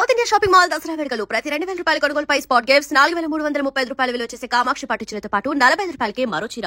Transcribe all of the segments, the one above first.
South India shopping mall Dasara వేడుకలు ప్రతి 2,000 రూపాయల కొనుగోలుపై స్పాట్ గిఫ్ట్స్ 4,335 రూపాయల విలువ చేసే కామాక్షి పట్టు చీరతో పాటు 45 రూపాయలకే మరో చీర.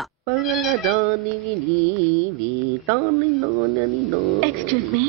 ఎక్స్క్యూజ్ మీ,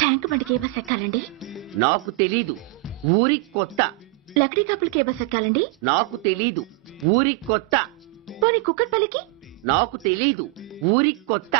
ట్యాంక్ బండికి ఏ బస్ ఎక్కాలండి? నాకు తెలీదు, ఊరి కొత్త. లక్డీ కప్పులకి ఏ బస్ ఎక్కాలండి? నాకు తెలీదు, ఊరి కొత్త. పోనీ కుక్కట్పల్లికి? నాకు తెలీదు, ఊరి కొత్త.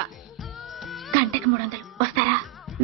గంటకి 300 వస్తారా?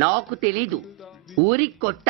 నాకు తెలీదు, ఊరి కొత్త.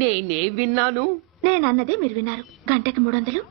నేనే విన్నాను. నేనన్నదే మీరు విన్నారు. గంటకి 300,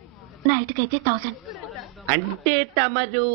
నైట్ కైతే 1000. అంటే తమరు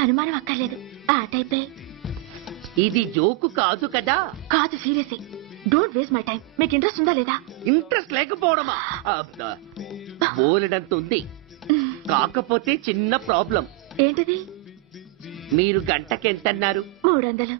అనుమానం అక్కర్లేదు, ఆ టైపే. ఇది జోకు కాదు కదా? కాదు, serious. Don't waste my time. మీకు ఇంట్రెస్ట్ ఉందా లేదా? ఇంట్రెస్ట్ లేకపోవడమా? బోలెడంత ఉంది, కాకపోతే చిన్న ప్రాబ్లం. ఏంటిది? మీరు గంటకి ఎంత అన్నారు? 300.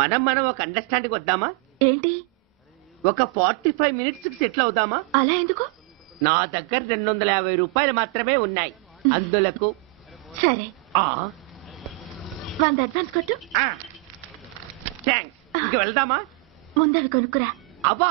మనం ఒక అండర్స్టాండింగ్ వద్దామా? ఏంటి? ఒక 45 మినిట్స్ కి సెటిల్ అవుదామా? అలా ఎందుకు? నా దగ్గర 250 రూపాయలు మాత్రమే ఉన్నాయి. అందులకు సరే, 100 అడ్వాన్స్ కొట్టు. థ్యాంక్స్. ఇంక వెళ్దామా? ముందవి కొనుక్కురా. అబ్బా,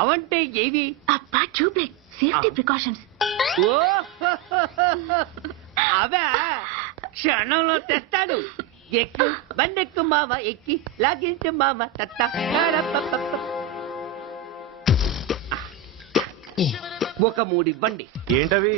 అవంటే ఏవి? అబ్బా, ట్యూబ్లైట్, సేఫ్టీ ప్రికాషన్స్. అవే క్షణంలో తెస్తాడు. ఎక్కు బండెక్కు మావ, ఎక్కి లాగించు మావ. ఒక 3 ఇవ్వండి. ఏంటవి?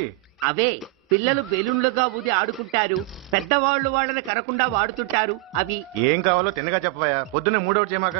అవే పిల్లలు బెలూన్లుగా ఊది ఆడుకుంటారు, పెద్దవాళ్ళు వాళ్ళని కరకుండా వాడుతుంటారు. అవి ఏం కావాలో తిన్నగా చెప్పవా? పొద్దున్నే మూడోటి చేయమాక.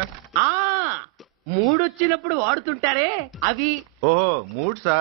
3 వచ్చినప్పుడు వాడుతుంటారే అవి. ఓహో, మూడ్సా?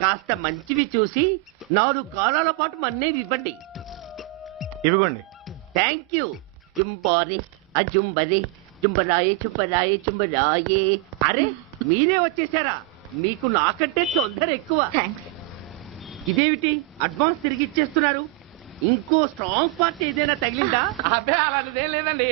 కాస్త మంచివి చూసి 4 కాలాల పాటు మన్నేవి ఇవ్వండి. ఇవిగోండి. Thank you. జుంబారే అజుంబరే, జుంబరాయే చుంబరాయే చుంబరాయే. అరే, మీరే వచ్చేసారా? మీకు నాకంటే తొందర ఎక్కువ. ఇదేమిటి అడ్వాన్స్ తిరిగి ఇచ్చేస్తున్నారు? ఇంకో స్ట్రాంగ్ పార్ట్ ఏదైనా తగిలిందా? అబ్బే, అలాంటిదేం లేదండి.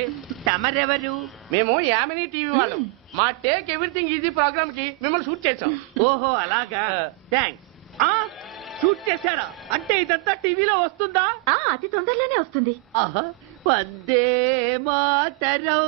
తమరెవరు? మేము యామినీ టీవీ వాళ్ళం. మా టేక్ ఎవ్రీథింగ్ ఈజీ ప్రోగ్రామ్ కి మిమ్మల్ని షూట్ చేసాం. ఓహో, అలాగా. థ్యాంక్స్. షూట్ చేశారా? అంటే ఇదంతా టీవీలో వస్తుందా? అతి తొందరలోనే వస్తుంది. వందే మాతరం.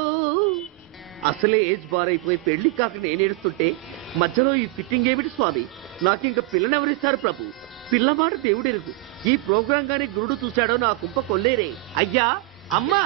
అసలే ఏజ్ బార్ అయిపోయి పెళ్లి కాక నేనేడుస్తుంటే మధ్యలో ఈ ఫిట్టింగ్ ఏమిటి స్వామి? నాకింక పిల్లనెవరిస్తారు ప్రభు? పిల్లవాడు దేవుడెరుగు. ఈ ప్రోగ్రాం గాని గురుడు చూశాడో నా కుంప కొల్లేరే. అయ్యా, అమ్మా,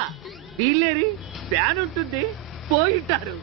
వీళ్ళేరి ఫ్యాన్ ఉంటుంది, పోయింటారు.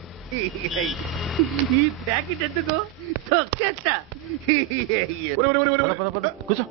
ఈ ప్యాకెట్ ఎందుకు తొక్కేస్తా. కూర్చో.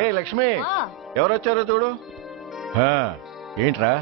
ఏ లక్ష్మి, ఎవరొచ్చారో చూడు. ఏంట్రా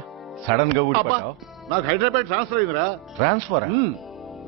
సడన్ గా ఊడిపడ్డావు? నాకు హైదరాబాద్ ట్రాన్స్ఫర్ అయిందిరా. ట్రాన్స్ఫర్?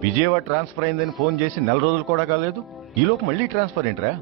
విజయవాడ ట్రాన్స్ఫర్ అయిందని ఫోన్ చేసి 4 రోజులు కూడా కాలేదు. ఈలోపు మళ్ళీ ట్రాన్స్ఫర్ ఏంట్రా?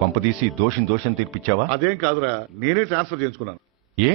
కొంపదీసి దోషం తీర్పిచ్చావా? అదేం కాదురా, నేనే ట్రాన్స్ఫర్ చేసుకున్నాను. ఏ?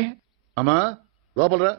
అమ్మా, లోపలరా.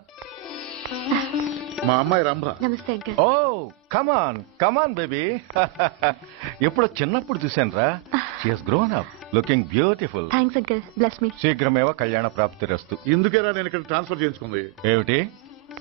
మా అమ్మాయి రంభ. నమస్తే. ఓ, కమాన్ కమాన్ బేబీ. ఎప్పుడో చిన్నప్పుడు చూశాను రా. She has grown up, looking beautiful. Thanks uncle, bless me. శీఘ్రమేవ కళ్యాణ ప్రాప్తిరస్తు. ఇందుకేరా నేను ఇక్కడ ట్రాన్స్ఫర్ చేయించుకుంది. ఏమిటి?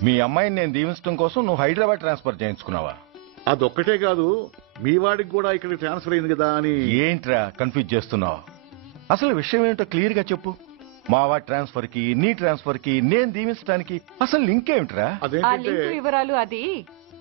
మీ అమ్మాయిని నేను దీవించడం కోసం నువ్వు హైదరాబాద్ ట్రాన్స్ఫర్ చేయించుకున్నావా? అదొక్కటే కాదు, మీ వాడికి కూడా ఇక్కడ ట్రాన్స్ఫర్ అయింది కదా అని. ఏంట్రా కన్ఫ్యూజ్ చేస్తున్నావు? అసలు విషయం ఏంటో క్లియర్ గా చెప్పు. మా వాడి ట్రాన్స్ఫర్ కి నీ ట్రాన్స్ఫర్ కి నేను దీవించడానికి అసలు లింక్ ఏమిట్రా? అదేంటంటే వివరాలు అది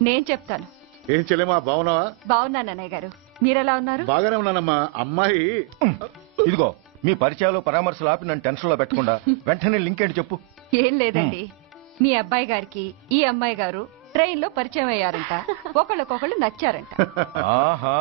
నేను చెప్తాను. ఏం చెల్లెమా, బాగున్నావా? బాగున్నాను అన్నయ్య గారు, మీరెలా ఉన్నారు? బాగానే ఉన్నానమ్మా. అమ్మాయి ఇదిగో, మీ పరిచయాలు పరామర్శలు ఆపి నన్ను టెన్షన్ లో పెట్టకుండా వెంటనే లింక్ ఏంటి చెప్పు. ఏం లేదండి, మీ అబ్బాయి గారికి ఈ అమ్మాయి గారు ట్రైన్ లో పరిచయం అయ్యారంట, ఒకళ్ళకొకళ్ళు నచ్చారంట. ఆహా,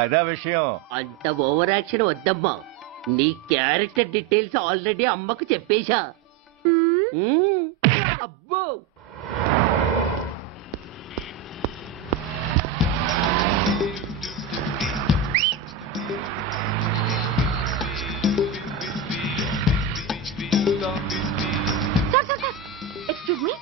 అదా విషయం. అంత ఓవర్ యాక్షన్ వద్దమ్మా. నీ క్యారెక్టర్ డీటెయిల్స్ ఆల్రెడీ అమ్మకు చెప్పేశా. అబ్బో, excuse me,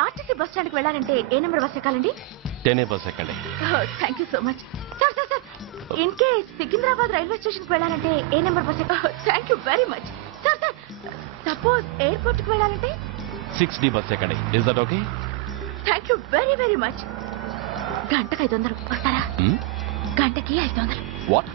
RTC bus stand కి వెళ్ళాలంటే ఏ నెంబర్ బస్ ఎక్కాలండి? 10 బస్ ఎక్కండి. Thank you so much. Sir sir sir, in case Secunderabad railway station కి వెళ్ళాలంటే ఏ నెంబర్ బస్ ఎక్కాలి? Thank you very much. Sir sir, suppose airport కి వెళ్ళాలంటే 6D బస్ ఎక్కండి. Is that okay? Thank you very very much. గంటకి 500 వస్తారా? గంటకి 500. What?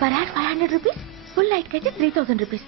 Per hour 500 rupees, full night కైతే 3000 రూపీస్.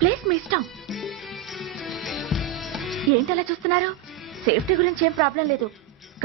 ప్లేస్ మీ ఇష్టం. ఏంటలా చూస్తున్నారు? సేఫ్టీ గురించి ఏం ప్రాబ్లం లేదు.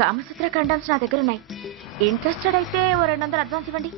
కామసూత్ర కండమ్స్ నా దగ్గర ఉన్నాయి. ఇంట్రెస్టెడ్ అయితే ఓ 200 అడ్వాన్స్ ఇవ్వండి.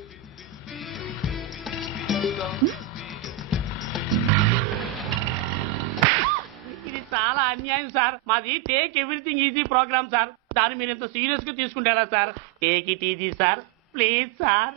ఇది చాలా అన్యాయం సార్. మాది take everything easy program sir. దాన్ని మీరు ఇంత సీరియస్ గా తీసుకుంటారా sir? Take it easy sir, please sir.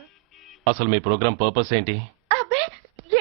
అసలు మీ ప్రోగ్రామ్ పర్పస్ ఏంటి? అబ్బే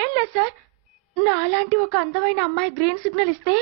ఏం లేదు సార్. నాలాంటి ఒక అందమైన అమ్మాయి గ్రీన్ సిగ్నల్ ఇస్తే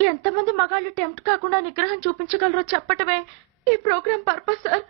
ఎంతమంది మగాళ్ళు టెంప్ట్ కాకుండా నిగ్రహం చూపించగలరో చెప్పటమే ఈ ప్రోగ్రామ్ పర్పస్ సార్.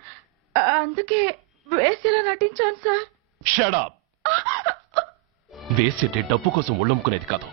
అందుకే వేసేలా నటించాను సార్. Shut up. వేసే డబ్బు కోసం ఒళ్ళమ్ముకునేది కాదు.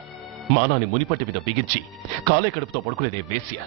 మానాన్ని మునిపట్టి మీద బిగించి కాలే కడుపుతో పడుకునేదే వేశ్య.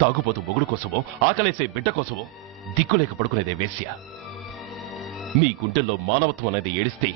తాగుపోతూ మొగుడు కోసమో ఆకలేసే బిడ్డ కోసమో దిక్కులేక పడుకునేదే వేశ్య. మీ గుండెల్లో మానవత్వం అనేది ఏడిస్తే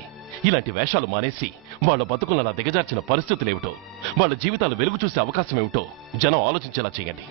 ఇలాంటి వేషాలు మానేసి వాళ్ళ బతుకులను అలా దిగజార్చిన పరిస్థితులేమిటో, వాళ్ళ జీవితాలు వెలుగు చూసే అవకాశం ఏమిటో జనం ఆలోచించేలా చేయండి.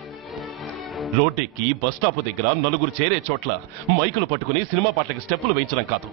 రోడ్డెక్కి బస్టాప్ దగ్గర నలుగురు చేరే చోట్ల మైకులు పట్టుకుని సినిమా పాటలకు స్టెప్పులు వేయించడం కాదు.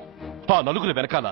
ఆ నలుగురు వెనకాల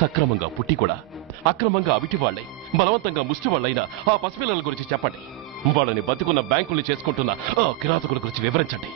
సక్రమంగా పుట్టి కూడా అక్రమంగా అవిటి వాళ్లై బలవంతంగా ముష్టి వాళ్లైన ఆ పసిపిల్లల గురించి చెప్పండి. వాళ్ళని బతుకున్న బ్యాంకుల్ని చేసుకుంటున్న ఆ కిరాతకుల గురించి వివరించండి.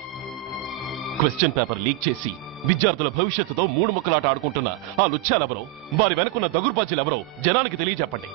క్వశ్చన్ పేపర్ లీక్ చేసి విద్యార్థుల భవిష్యత్తుతో 3 ముక్కలాట ఆడుకుంటున్న ఆ లుచ్చాలెవరో, వారి వెనుకున్న దగుర్బాజీలెవరో జనానికి తెలియజెప్పండి.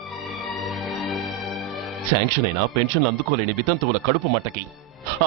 శాంక్షన్ అయినా పెన్షన్లు అందుకోలేని వితంతువుల కడుపు మట్టకి,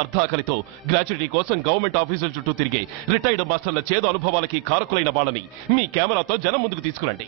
అర్ధాకలితో గ్రాట్యుటీ కోసం గవర్నమెంట్ ఆఫీసుల చుట్టూ తిరిగే రిటైర్డ్ మాస్టర్ల చేదు అనుభవాలకి కారకులైన వాళ్ళని మీ కెమెరాతో జనం ముందుకు తీసుకురండి.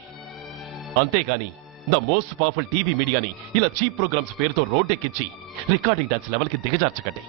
అంతేగాని ద మోస్ట్ పవర్ఫుల్ టీవీ మీడియాని ఇలా చీప్ ప్రోగ్రామ్స్ పేరుతో రోడ్డెక్కించి రికార్డింగ్ డాన్స్ లెవెల్కి దిగజార్చకండి.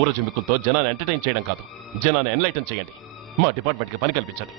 ఊరజుమికులతో జనాన్ని ఎంటర్టైన్ చేయడం కాదు, జనాన్ని ఎన్లైటన్ చేయండి. మా డిపార్ట్మెంట్ కి పని కల్పించండి.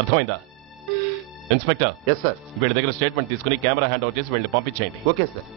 అర్థమైందా? ఇన్స్పెక్టర్. Yes sir. వీళ్ళ దగ్గర స్టేట్మెంట్ తీసుకుని కెమెరా హ్యాండ్ అవుట్ చేసి వీళ్ళని పంపించేయండి. Okay sir.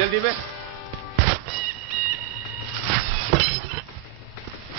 जल्दी में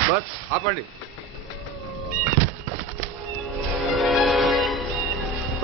बस ఆపండి.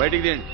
బయటికి తీయండి.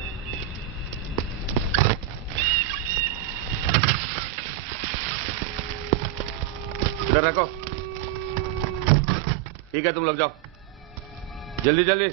इधर रखो. ठीक है, तुम लोग जाओ. जल्दी जल्दी.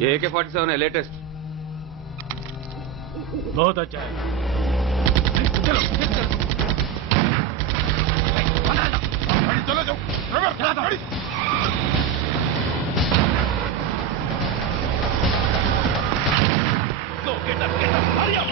ये AK-47 है, लेटेस्ट. बहुत अच्छा है. चलो जाओ. Hurry up!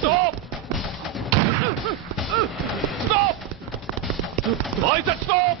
Stop! Stop! I said stop!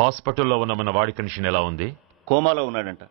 హాస్పిటల్లో ఉన్న మన వాడి కండిషన్ ఎలా ఉంది? కోమాలో ఉన్నాడంట.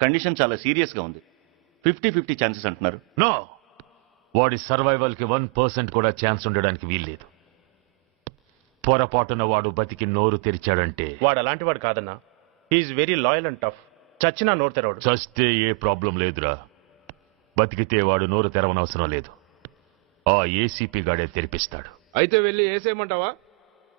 కండిషన్ చాలా సీరియస్ గా ఉంది. 50-50 ఛాన్సెస్ అంటున్నారు. నో, వాడి సర్వైవల్ కి 1% కూడా ఛాన్స్ ఉండడానికి వీల్లేదు. పొరపాటున వాడు బతికి నోరు తెరిచాడంటే వాడు అలాంటి వాడు కాదన్నా. He is very loyal and tough. చచ్చినా నోరు తెరవడు. చస్తే ఏ ప్రాబ్లం లేదురా. బతికితే వాడు నోరు తెరవనవసరం లేదు. ఆ ఏసీపీ గాడే తెరిపిస్తాడు. అయితే వెళ్ళి ఏసేయమంటావా?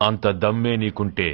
అంత దమ్మే నీకుంటే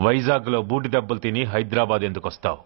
వైజాగ్ లో బూటి దెబ్బలు తిని హైదరాబాద్ ఎందుకు వస్తావు?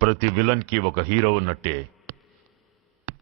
ప్రతి విలన్ కి ఒక హీరో ఉన్నట్టే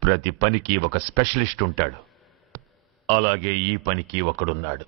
ప్రతి పనికి ఒక స్పెషలిస్ట్ ఉంటాడు. అలాగే ఈ పనికి ఒకడున్నాడు.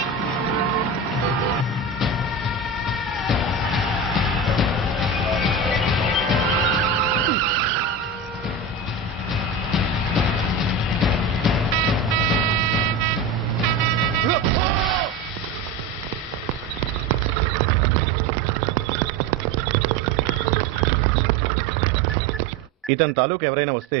ఇతని తాలూకు ఎవరైనా వస్తే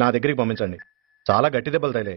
నా దగ్గరికి పంపించండి. చాలా గట్టి దెబ్బలు తగిలే.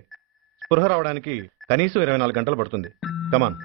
స్పృహ రావడానికి కనీసం 24 గంటలు పడుతుంది. Come on.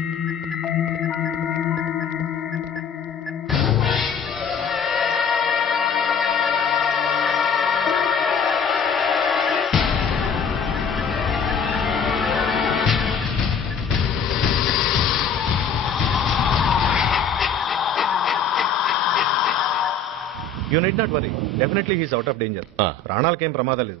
You need not worry. Definitely he's out of danger. ప్రాణాలకేం ప్రమాదం లేదు.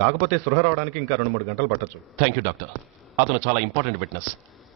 కాకపోతే స్పృహ రావడానికి ఇంకా 2-3 గంటలు పట్టొచ్చు. Thank you doctor. అతను చాలా ఇంపార్టెంట్ విట్నెస్.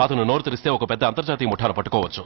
అతను నోరు తెరిస్తే ఒక పెద్ద అంతర్జాతీయ ముఠాను పట్టుకోవచ్చు.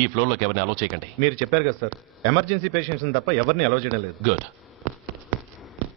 ఈ ఫ్లోర్లోకి ఎవరిని అలో చేయకండి. మీరు చెప్పారు కదా సార్, ఎమర్జెన్సీ పేషెంట్స్ తప్ప ఎవరిని అలో చేయడం లేదు. Good.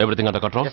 Everything under control?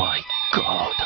My God.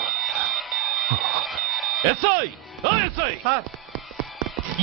SI! SI!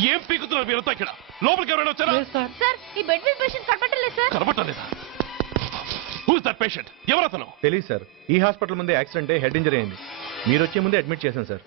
ఏం పీకుతున్నారు మీరంతా ఇక్కడ? లోపలికి ఎవరైనా వచ్చారా? సార్, ఈ బెడ్ మీద పేషెంట్ కనబట్టలేదు సార్. కనబట్టలేదా? Who's that patient? ఎవరతను? తెలియదు సార్. ఈ హాస్పిటల్ ముందే యాక్సిడెంట్ అయ్యి హెడ్ ఇంజరీ అయింది. మీరు వచ్చే ముందే అడ్మిట్ చేశాను sir.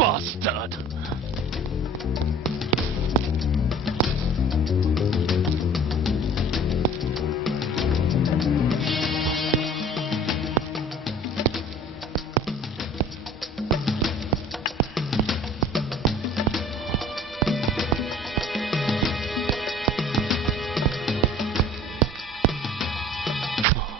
Bastard!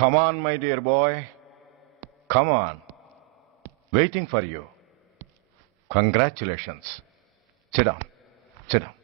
Come on, my dear boy. Come on. Waiting for you. Congratulations. Sit down. Sit down.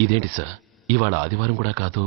ఇదేంటి సార్, ఇవాళ ఆదివారం కూడా కాదు.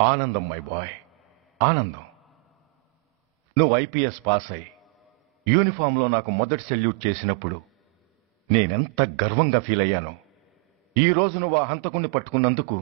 ఆనందం మై బాయ్, ఆనందం. నువ్వు ఐపీఎస్ పాస్ అయి యూనిఫామ్లో నాకు మొదటి సెల్యూట్ చేసినప్పుడు నేనెంత గర్వంగా ఫీల్ అయ్యానో, ఈ రోజు నువ్వు ఆ హంతకుణ్ణి పట్టుకున్నందుకు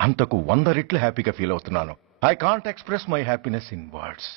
అంతకు 100 రెట్లు హ్యాపీగా ఫీల్ అవుతున్నాను. I can't express my happiness in words.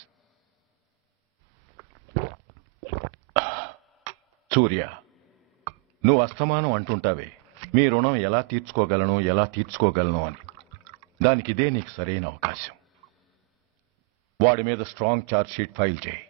Surya, నువ్వు అస్తమానం అంటుంటావే మీ రుణం ఎలా తీర్చుకోగలను అని. దానికి ఇదే నీకు సరైన అవకాశం. వాడి మీద స్ట్రాంగ్ ఛార్జ్ షీట్ ఫైల్ చేయి.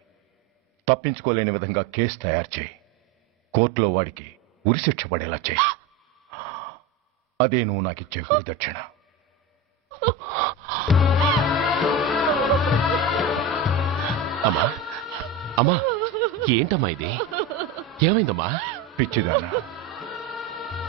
తప్పించుకోలేని విధంగా కేసు తయారు చేయి. కోర్టులో వాడికి ఉరిశిక్ష పడేలా చేయి. అదే నువ్వు నాకిచ్చే గురుదక్షిణ. అమ్మా అమ్మా, ఏంటమ్మా ఇది? ఏమైందమ్మా? పిచ్చిదానా,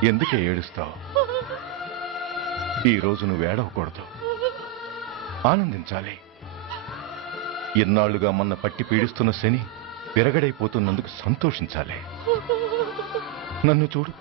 ఎందుకే ఏడుస్తావు? ఈ రోజు నువ్వు ఏడవకూడదు, ఆనందించాలి. ఎన్నాళ్లుగా మన పట్టి పీడిస్తున్న శని విరగడైపోతున్నందుకు సంతోషించాలి. నన్ను చూడు,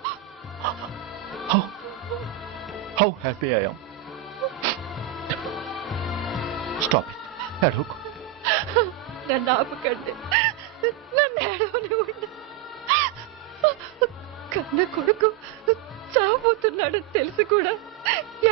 how happy I am. Stop it, ఏడవకు. నన్ను ఆపకండి, నన్ను ఏడవనివ్వండి. కన్న కొడుకు చావబోతున్నాడని తెలిసి కూడా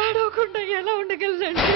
ఏడవకుండా ఎలా ఉండగలనండి?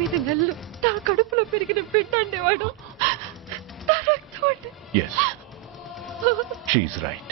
9 నెలలు నా కడుపులో పెరిగిన బిడ్డ అండేవాడు. Yes, she's right.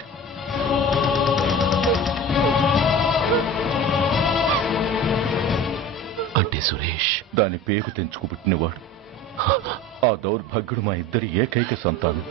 అంటే సురేష్ దాని పేగు తెంచుకు పుట్టినవాడు. ఆ దౌర్భాగ్యుడు మా ఇద్దరి ఏకైక సంతానం.